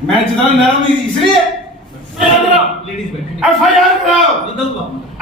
मैं जितना नरम इसलिए FIR कराओ,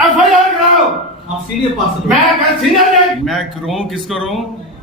FIR कराओ। आप सीनियर पास मैं सीनियर नहीं, मैं करूं किसको करूं?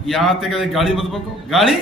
यहाँ तक गाड़ी मत पको, गाड़ी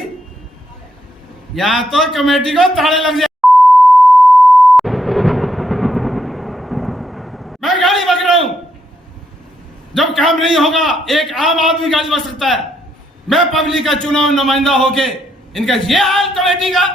यहाँ तो कमेटी को ताले लग जाए। मैं गाड़ी बक रहा हूं। जब काम नहीं होगा एक आम आदमी गाड़ी बक सकता है। मैं पब्लिक का चुनाव नुमाइंदा होके इनका ये हाल कमेटी का।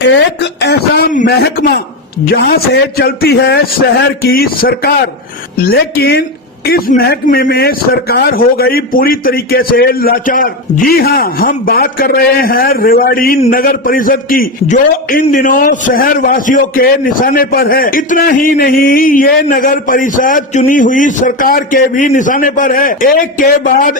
एक ऐसा महकमा जहां से चलती है शहर की सरकार, लेकिन इस महकमे में सरकार हो गई पूरी तरीके से लाचार। जी हां, हम बात कर रहे हैं रेवाड़ी नगर परिषद की, जो इन दिनों शहर वासियों के निशाने पर है। इतना ही नहीं, ये नगर परिषद चुनी हुई सरकार के भी निशाने पर है। एक के बाद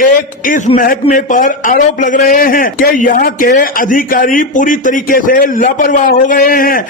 एक इस महकमे पर आरोप लग रहे हैं कि यहाँ के अधिकारी पूरी तरीके से लापरवाह हो गए हैं,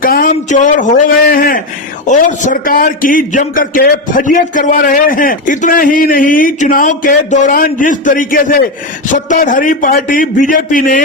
काम चोर हो गए हैं और सरकार की जमकर के फजीयत करवा रहे हैं। इतना ही नहीं, चुनाव के दौरान जिस तरीके से सत्ताधारी पार्टी बीजेपी ने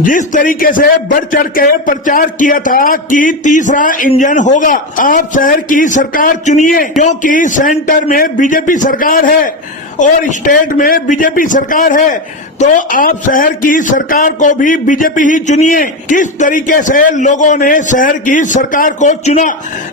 जिस तरीके से बढ़ चढ़ के प्रचार किया था कि तीसरा इंजन होगा, आप शहर की सरकार चुनिए, क्योंकि सेंटर में बीजेपी सरकार है और स्टेट में बीजेपी सरकार है, तो आप शहर की सरकार को भी बीजेपी ही चुनिए। किस तरीके से लोगों ने शहर की सरकार को चुना,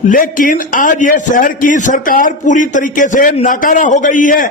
लेकिन आज ये शहर की सरकार पूरी तरीके से नाकारा हो गई है,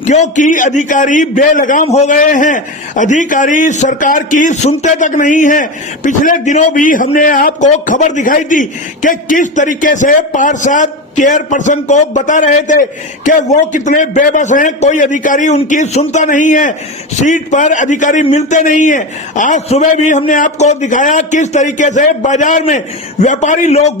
क्योंकि अधिकारी बेलगाम हो गए हैं। अधिकारी सरकार की सुनते तक नहीं है। पिछले दिनों भी हमने आपको खबर दिखाई थी कि किस तरीके से पार्षद चेयरपर्सन को बता रहे थे कि वो कितने बेबस हैं, कोई अधिकारी उनकी सुनता नहीं है, सीट पर अधिकारी मिलते नहीं है। आज सुबह भी हमने आपको दिखाया किस तरीके से बाजार में व्यापारी लोग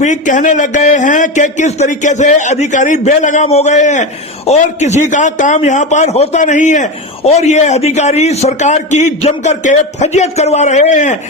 भी कहने लग गए हैं कि किस तरीके से अधिकारी बेलगाम हो गए हैं और किसी का काम यहाँ पर होता नहीं है और ये अधिकारी सरकार की जमकर के फजीयत करवा रहे हैं,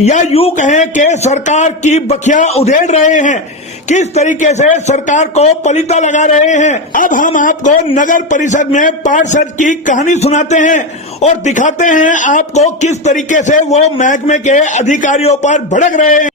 या यूं कहें कि सरकार की बखिया उधेड़ रहे हैं। किस तरीके से सरकार को पलीता लगा रहे हैं। अब हम आपको नगर परिषद में पार्षद की कहानी सुनाते हैं और दिखाते हैं आपको किस तरीके से वो महकमे के अधिकारियों पर भड़क रहे हैं।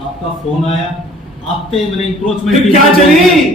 आपका फोन आया, आपसे मैंने इंक्रोचमेंट क्या चली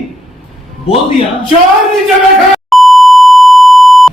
बोल दिया, चोर नीचे बैठे,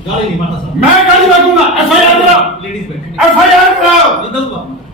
गाड़ी नहीं मारता सर, मैं गाड़ी भागूंगा। FIR कराओ, लेडीज बैठे, FIR कराओ,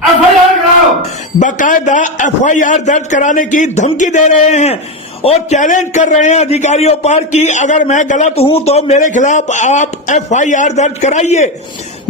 FIR कराओ। बाकायदा FIR दर्ज कराने की धमकी दे रहे हैं और चैलेंज कर रहे हैं अधिकारियों पर कि अगर मैं गलत हूं तो मेरे खिलाफ आप FIR दर्ज कराइए।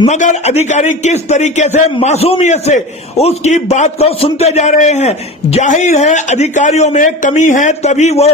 मगर अधिकारी किस तरीके से मासूमियत से उसकी बात को सुनते जा रहे हैं। जाहिर है अधिकारियों में कमी है, तभी वो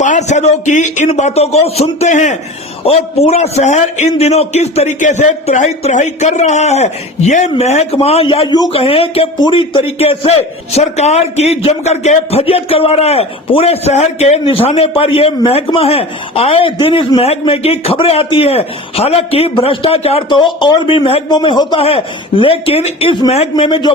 पार्षदों की इन बातों को सुनते हैं। और पूरा शहर इन दिनों किस तरीके से त्राही त्राही कर रहा है, ये महकमा या यूं कहें कि पूरी तरीके से सरकार की जमकर के फजीयत करवा रहा है। पूरे शहर के निशाने पर ये महकमा है। आए दिन इस महकमे की खबरें आती है। हालांकि भ्रष्टाचार तो और भी महकमों में होता है, लेकिन इस महकमे में जो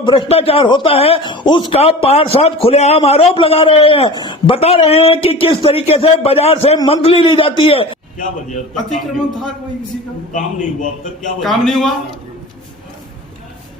भ्रष्टाचार होता है उसका पार्षद खुलेआम आरोप लगा रहे हैं। बता रहे हैं कि किस तरीके से बाजार से मंथली ली जाती है। क्या वजह? अतिक्रमण था कोई, किसी का काम नहीं हुआ अब तक, क्या वजह? काम नहीं हुआ,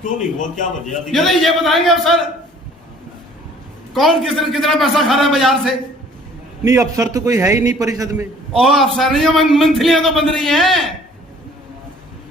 क्यों नहीं हुआ, क्या वजह? ये नहीं, ये बताएंगे अफसर कौन कितना पैसा खा रहा है बाजार से। नहीं, अफसर तो कोई है ही नहीं परिषद में। और अफसर नहीं है, मंथलियां तो बन रही हैं,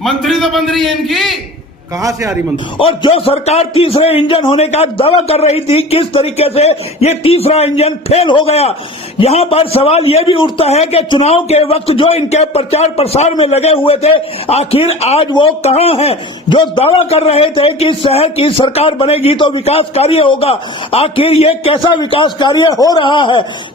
मंथली तो बन रही है इनकी। कहां से आ रही मंत्री? और जो सरकार तीसरे इंजन होने का दावा कर रही थी, किस तरीके से ये तीसरा इंजन फेल हो गया। यहाँ पर सवाल ये भी उठता है कि चुनाव के वक्त जो इनके प्रचार प्रसार में लगे हुए थे, आखिर आज वो कहाँ हैं? जो दावा कर रहे थे कि शहर की सरकार बनेगी तो विकास कार्य होगा, आखिर ये कैसा विकास कार्य हो रहा है?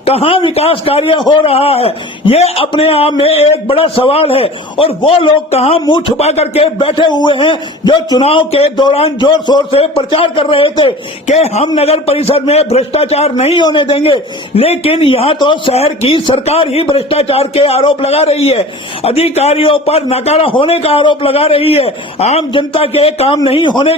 कहाँ विकास कार्य हो रहा है? ये अपने आप में एक बड़ा सवाल है। और वो लोग कहाँ मुंह छुपा करके बैठे हुए हैं जो चुनाव के दौरान जोर शोर से प्रचार कर रहे थे कि हम नगर परिषद में भ्रष्टाचार नहीं होने देंगे, लेकिन यहाँ तो शहर की सरकार ही भ्रष्टाचार के आरोप लगा रही है, अधिकारियों पर नकारा होने का आरोप लगा रही है, आम जनता के काम नहीं होने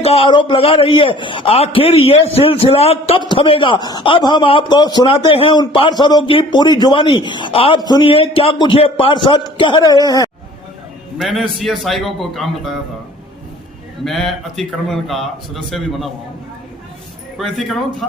का आरोप लगा रही है। आखिर ये सिलसिला कब थमेगा? अब हम आपको सुनाते हैं उन पार्षदों की पूरी जुबानी। आप सुनिए क्या कुछ ये पार्षद कह रहे हैं। मैंने CSI को काम बताया था, मैं अतिक्रमण का सदस्य भी बना हुआ हूँ कोई अतिक्रमण था।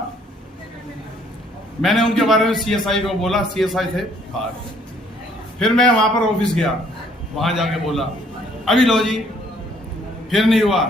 मैंने उनके बारे में सीएसआई को बोला, सीएसआई थे बाहर। फिर मैं वहां पर ऑफिस गया, वहां जाके बोला अभी लो जी, फिर नहीं हुआ।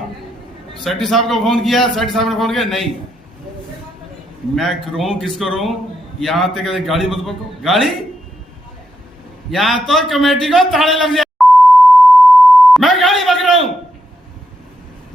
सेठी साहब को फोन किया, सेठी साहब ने फोन किया, नहीं मैं रोऊं किसको रोऊं, यहां तक गाड़ी मत पको, गाड़ी यहां तो कमेटी को ताले लग जाए, मैं गाड़ी बक रहा हूं।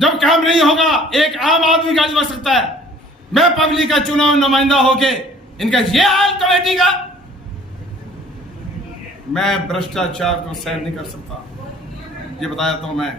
जब काम नहीं होगा एक आम आदमी गाड़ी बक सकता है, मैं पब्लिक का चुनाव नुमाइंदा होके इनका ये हाल कमेटी का, मैं भ्रष्टाचार को सहन नहीं कर सकता। ये बताया तो मैं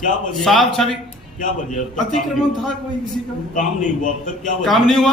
क्या वजह? साफ छवि क्या वजह? अब तक अतिक्रमण था कोई किसी का, काम नहीं हुआ अब तक, क्या वजह? काम नहीं हुआ,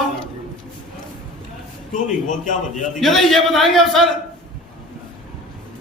क्यों नहीं हुआ, क्या वजह? ये नहीं, ये बताएंगे अब सर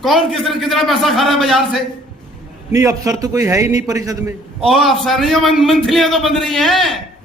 कौन कितना पैसा खा रहा है बाजार से। नहीं अफसर तो कोई है ही नहीं परिषद में। और अफसर नहीं है, मंथलियां तो बन रही हैं,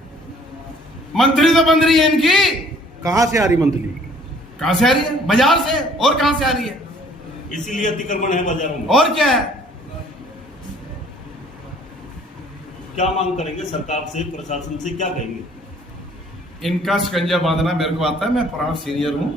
मंथली तो बन रही है इनकी। कहाँ से आ रही मंथली? कहां से आ रही है? बाजार से। और कहां से आ रही है? इसीलिए अतिक्रमण है बाजारों में। और क्या है? क्या मांग करेंगे सरकार से, प्रशासन से, क्या कहेंगे? इनका शिकंजा बांधना मेरे को आता है, मैं पुराना सीनियर हूं।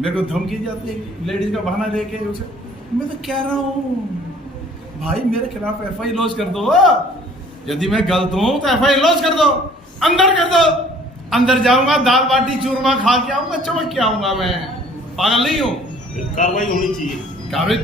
मेरे को धमकी जाती है लेडीज का बहाना लेके उसे, मैं तो कह रहा हूं भाई मेरे खिलाफ एफआई लॉन्च कर दो, यदि मैं गलत हूं तो एफआई लॉन्च कर दो, अंदर कर दो। अंदर जाऊंगा, दाल बाटी चूरमा खा के आऊंगा, चमक के आऊंगा, मैं पागल नहीं हूं। कार्रवाई होनी चाहिए। कार्रवाई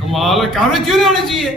कमाल है, कार्रवाई क्यों नहीं होनी चाहिए?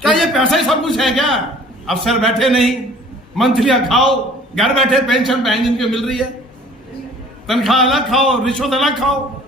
क्या ये पैसा ही सब कुछ है क्या? अफसर बैठे नहीं, मंथलियां खाओ, घर बैठे पेंशन बहन के मिल रही है, तनख्वाह अलग खाओ, रिश्वत अलग खाओ।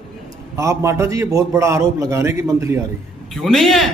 आप माटा जी ये बहुत बड़ा आरोप लगा रहे हैं कि मंथली आ रही है। क्यों नहीं है?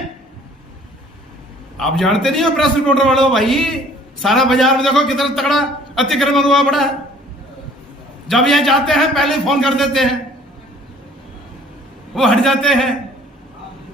आप जानते नहीं हो प्रेस रिपोर्टर वाले हो भाई, सारा बाजार में देखो कितना तगड़ा अतिक्रमण हुआ पड़ा है। जब ये जाते हैं पहले फोन कर देते हैं, वो हट जाते हैं।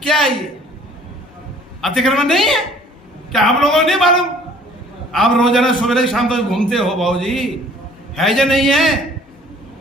क्या है ये? अतिक्रमण नहीं है क्या? आप लोगों को नहीं मालूम? आप रोजाना सवेरे शाम तक घूमते हो भाऊजी, है या नहीं है?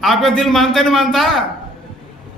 आपका दिल मानता नहीं मानता?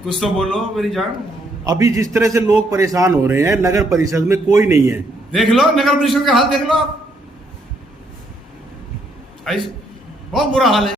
कुछ तो बोलो मेरी जान। अभी जिस तरह से लोग परेशान हो रहे हैं, नगर परिषद में कोई नहीं है। देख लो नगर परिषद का हाल, देख लो आप, ऐसे बहुत बुरा हाल है।